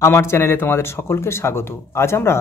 আমার চ্যানেলে তোমাদের সকলকে স্বাগত। আজ আমরা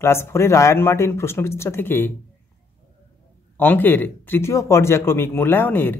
ক্লাস 4-এর রায়ান মার্টিন প্রশ্নবিচিত্রা থেকে অঙ্কের তৃতীয় পর্যায়ক্রমিক মূল্যায়নের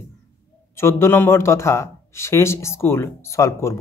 14 নম্বর তথা শেষ স্কুল সলভ করব।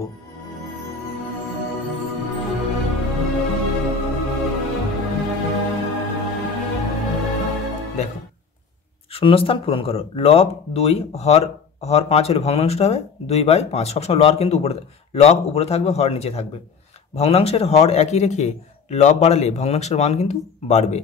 দেখো, শূন্যস্থান পূরণ করো। লব 2 হর 5 হলে ভগ্নাংশটা হবে 2/5। সবসময় লব কিন্তু উপরে থাকবে, হর নিচে থাকবে। ভগ্নাংশের হর একই রেখে লব বাড়ালে ভগ্নাংশের মান কিন্তু বাড়বে।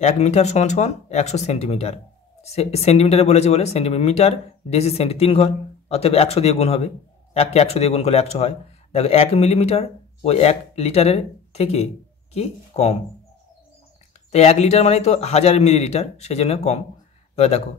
1 মিটার সমান 100 সেন্টিমিটার। সেন্টিমিটারে বলেছে বলে সেন্টিমিটার ডেসি সেন্টি 3 ঘর, অতএব 100 দিয়ে গুণ হবে। 1কে 100 দিয়ে গুণ করলে 100 হয়। দেখো 1 মিলিমিটার ওই 1 লিটারের থেকে কি কম, তো 1 লিটার মানে তো 1000 মিলিলিটার, সেই জন্য কম। এবার দেখো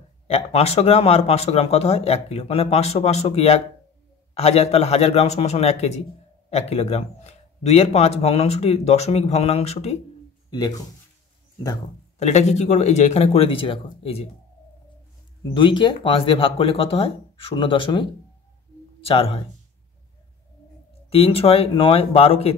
500 গ্রাম আর 500 গ্রাম কত হয়? 1 কিলো, মানে 500 কি 1000, তাহলে 1000 গ্রাম সমান 1 কেজি, 1 কিলোগ্রাম। 2/5 ভগ্নাংশটি দশমিক ভগ্নাংশটি লেখো। দেখো তাহলে এটা কি করবে, এই যে এখানে করে দিচ্ছি। দেখো এই যে 2কে 5 দিয়ে ভাগ করলে কত হয়? 0.4 হয়। 3, 6, 9, 12কে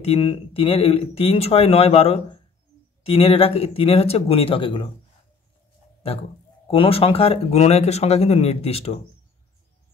3 6, 9, 12 3-এর হচ্ছে গুণিতক এগুলো। দেখো কোনো সংখ্যার গুণনীয়কের সংখ্যা কিন্তু নির্দিষ্ট,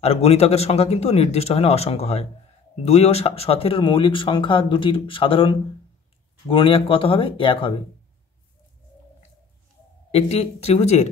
আর গুণিতকের সংখ্যা কিন্তু নির্দিষ্ট হয় না, অসংখ্য হয়। 2 ও 17-এর মৌলিক সংখ্যা দুটির সাধারণ গুণনীয়ক কত হবে? 1 হবে। একটি ত্রিভুজের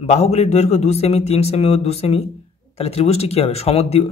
বাহুগুলির দৈর্ঘ্য 2 সেমি, 3 সেমি ও 2 সেমি, তাহলে ত্রিভুজটি কী হবে?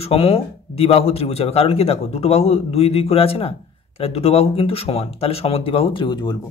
সমদ্বিবাহু ত্রিভুজ হবে। কারণ কি, দেখো দুটো বাহু 2 2 করে আছে না, তাহলে দুটো বাহু কিন্তু সমান, তাহলে সমদ্বিবাহু ত্রিভুজ বলবো।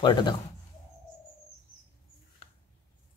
পরেরটা দেখো,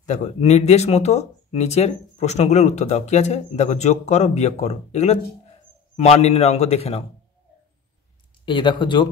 দেখো নির্দেশ মতো নিচের প্রশ্নগুলোর উত্তর দাও। কি আছে দেখো, যোগ করো, বিয়োগ করো, এগুলো মান নির্ণয়ের অঙ্ক দেখে নাও। এই যে দেখো যোগ,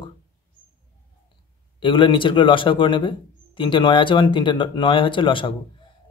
এগুলো নিচেরগুলো লসাগু করে নেবে। 3টে 9 আছে, মানে 3টে 9 হচ্ছে লসাগু।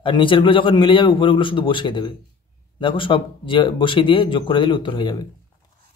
আর নিচেরগুলো যখন মিলে যাবে উপরেগুলো শুধু বসিয়ে দেবে। দেখো সব যে বসিয়ে দিয়ে যোগ করে দিলে উত্তর হয়ে যাবে।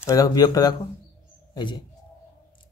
এবার দেখো বিয়োগটা, দেখো এই যে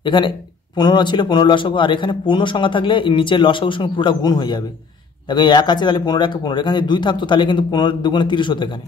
এখানে 15 ছিল, 15 লসাগু, আর এখানে পূর্ণ সংখ্যা থাকলে নিচের লসাগুর সঙ্গে পুরোটা গুণ হয়ে যাবে। দেখো 1 আছে, তাহলে 15 1 15, এখানে 2 থাকতো তাহলে কিন্তু 15 2 30 হতো এখানে।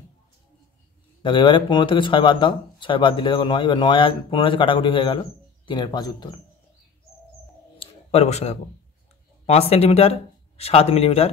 দেখো এবারে 15 থেকে 6 বাদ দাও, 6 বাদ দিলে দেখো 9, এবার 9 আর 15 আছে, কাটাকুটি হয়ে গেল, 3/5 উত্তর। পরে প্রশ্ন দেখো, 5 সেন্টিমিটার 7 মিলিমিটার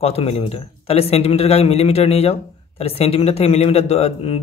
কত মিলিমিটার? তাহলে সেন্টিমিটারকে আগে মিলিমিটার নিয়ে যাও, তাহলে সেন্টিমিটার থেকে মিলিমিটার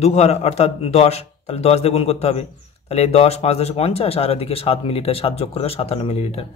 2 ঘর, অর্থাৎ 10, তাহলে 10 দিয়ে গুণ করতে হবে। তাহলে 10 5 10 50, আর ওদিকে 7 মিলিলিটার, 7 যোগ করে দাও 57 মিলিলিটার।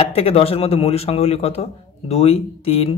1 থেকে 10-এর মধ্যে মৌলিক সংখ্যাগুলি কত? 2, 3,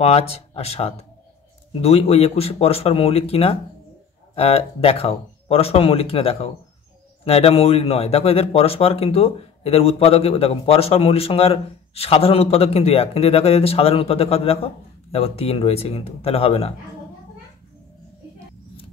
5 আর 7। 2 ও 21 পরস্পর মৌলিক কিনা দেখাও। পরস্পর মৌলিক কিনা দেখাও। না, এটা মৌলিক নয়। দেখো এদের পরস্পর কিন্তু এদের উৎপাদক, দেখো পরস্পর মৌলিক সংখ্যার সাধারণ উৎপাদক কিন্তু 1, কিন্তু দেখো এদের সাধারণ উৎপাদক কত? দেখো 3 রয়েছে, কিন্তু তাহলে হবে না।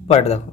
পরেরটা দেখো,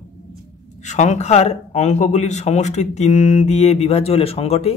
সংখ্যার অঙ্কগুলির সমষ্টি 3 দিয়ে বিভাজ্য হলে সংখ্যাটি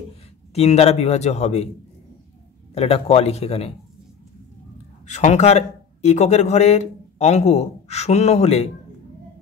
3 দ্বারা বিভাজ্য হবে। তাহলে এটা ক লিখে এখানে। সংখ্যার এককের ঘরের অঙ্ক 0 হলে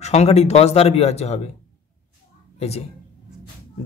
সংখ্যাটি 10 দ্বারা বিভাজ্য হবে। এই যে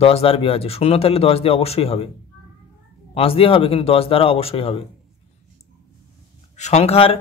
10 দ্বারা বিভাজ্য, 0 থাকলে 10 দিয়ে অবশ্যই হবে, 5 দিয়ে হবে, কিন্তু 10 দ্বারা অবশ্যই হবে। সংখ্যার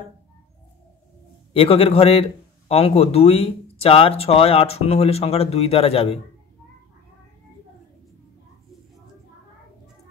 এককের ঘরের অঙ্ক 2, 4, 6, 8, 0 হলে সংখ্যাটা 2 দ্বারা যাবে।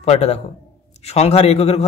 পরেরটা দেখো, সংখ্যার এককের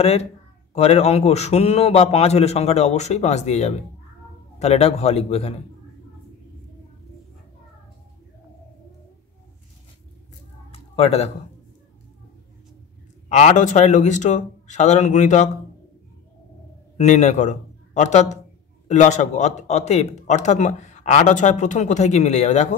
ঘরের অঙ্ক 0 বা 5 হলে সংখ্যাটা অবশ্যই 5 দিয়ে যাবে। তাহলে এটা ঘ লিখবো এখানে। পরেরটা দেখো, 8 ও 6 লঘিষ্ঠ সাধারণ গুণিতক নির্ণয় করো, অর্থাৎ লসাগু। অর্থাৎ 8 ও 6 প্রথম কোথায় গিয়ে মিলে যাবে? দেখো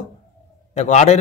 8-এর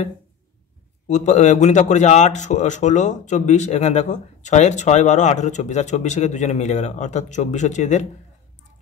গুণিতক করেছে 8, 16, 24, এখানে দেখো 6-এর 6, 12, 18, 24, আর 24 দুজনে মিলে গেল, অর্থাৎ 24 হচ্ছে এদের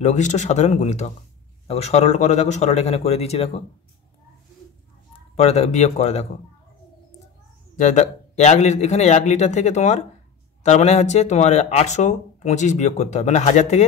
লঘিষ্ঠ সাধারণ গুণিতক। দেখো সরল করো, দেখো সরল এখানে করে দিচ্ছি। দেখো পরে দেখো বিয়োগ করো। দেখো যা 1 লিটার, এখানে 1 লিটার থেকে তোমার, তার মানে হচ্ছে তোমার 825 বিয়োগ করতে হবে, মানে 1000 থেকে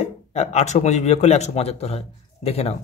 825 বিয়োগ করলে 175 হয়। দেখে নাও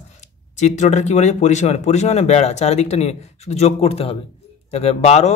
চিত্রটার কী বলেছে, পরিসীমানে বেড়া, চারিদিকটা নিয়ে শুধু যোগ করতে হবে। দেখো 12,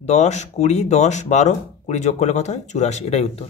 10, 20, 10, 12, 20 যোগ করলে কত হয়? 84, এটাই উত্তর।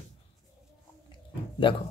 দেখো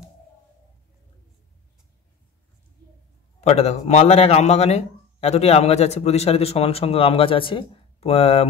পরেরটা দেখো, মালদার এক আম বাগানে এতটি আম গাছ আছে, প্রতি সারিতে সমান সংখ্যক আম গাছ আছে,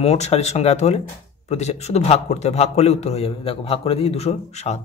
মোট সারির সংখ্যা এত হলে শুধু ভাগ করতে হবে, ভাগ করলে উত্তর হয়ে যাবে। দেখো ভাগ করে দিয়েছি 207।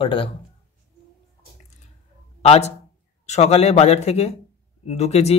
ওটা দেখো, আজ সকালে বাজার থেকে 2 কেজি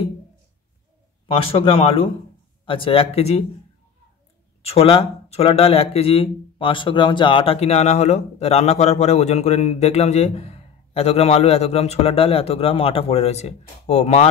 500 গ্রাম আলু, আচ্ছা 1 কেজি ছোলার ডাল, 1 কেজি 500 গ্রাম হচ্ছে আটা কিনে আনা হলো। রান্না করার পরে ওজন করে দেখলাম যে এত গ্রাম আলু, এত গ্রাম ছোলার ডাল, এত গ্রাম আটা পড়ে রয়েছে। ও মা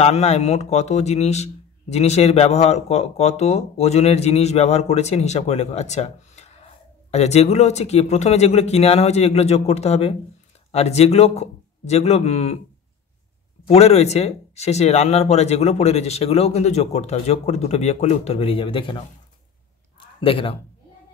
রান্নায় মোট কত জিনিসের ব্যবহার, কত ওজনের জিনিস ব্যবহার করেছেন হিসাব করে লেখো। আচ্ছা, যেগুলো হচ্ছে কি প্রথমে যেগুলো কিনে আনা হয়েছে যেগুলো যোগ করতে হবে, আর যেগুলো পড়ে রয়েছে শেষে রান্নার পরে যেগুলো পড়ে রয়েছে সেগুলোও কিন্তু যোগ করতে হবে। যোগ করে দুটো বিয়োগ করলে উত্তর বেরিয়ে যাবে। দেখে নাও।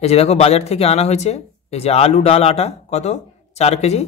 এই যে দেখো বাজার থেকে আনা হয়েছে এই যে আলু, ডাল, আটা কত 4 কেজি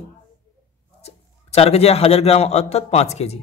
1000 গ্রাম অর্থাৎ 5 কেজি।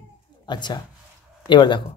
আচ্ছা, এবার দেখো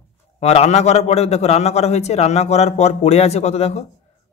আমার রান্না করার পরে দেখো রান্না করা হয়েছে, রান্না করার পর পড়ে আছে কত, দেখো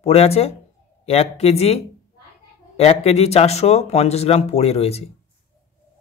পড়ে আছে 1 কেজি 450 গ্রাম পড়ে রয়েছে।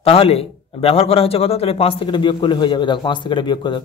তাহলে ব্যবহার করা হয়েছে কত, তাহলে 5 থেকে এটা বিয়োগ করলে হয়ে যাবে। দেখো 5 থেকে এটা বিয়োগ করে দাও,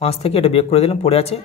5 থেকে এটা বিয়োগ করে দিলাম, পড়ে আছে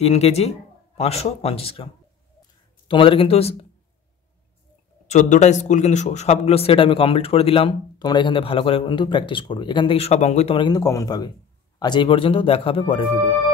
3 কেজি 550 গ্রাম। তোমাদের কিন্তু 14টা স্কুল কিন্তু সবগুলো সেট আমি কমপ্লিট করে দিলাম। তোমরা এখান থেকে ভালো করে কিন্তু প্র্যাকটিস করবে। এখান থেকে সব অঙ্কই তোমরা কিন্তু কমন পাবে। আজ এই পর্যন্ত, দেখা হবে পরের ভিডিও।